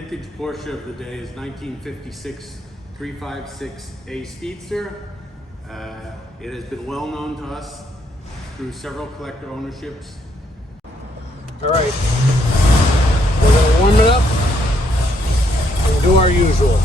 vintage Porsche of the day is 1956 356A Speedster. It has been well known to us through several collector ownerships. All right, we're gonna warm it up and do our usual.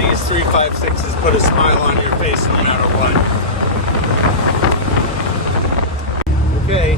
These 356s put a smile on your face no matter what. Okay,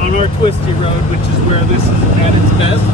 on our twisty road, which is where this is at its best.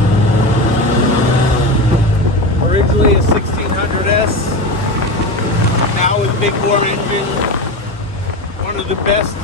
Originally a 1600S, now with a big bore engine. One of the best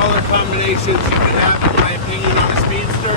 color combinations you can have, in my opinion, on a Speedster.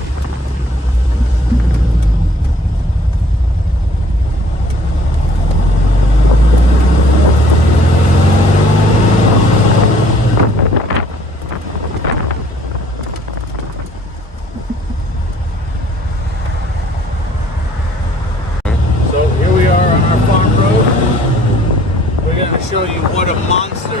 Show you what a monster,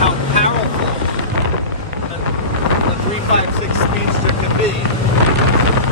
how powerful a 356 Speedster can be.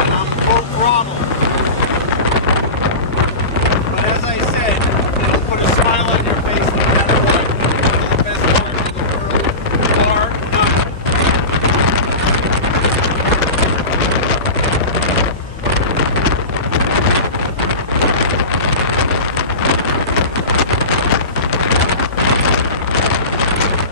And I'm full throttle.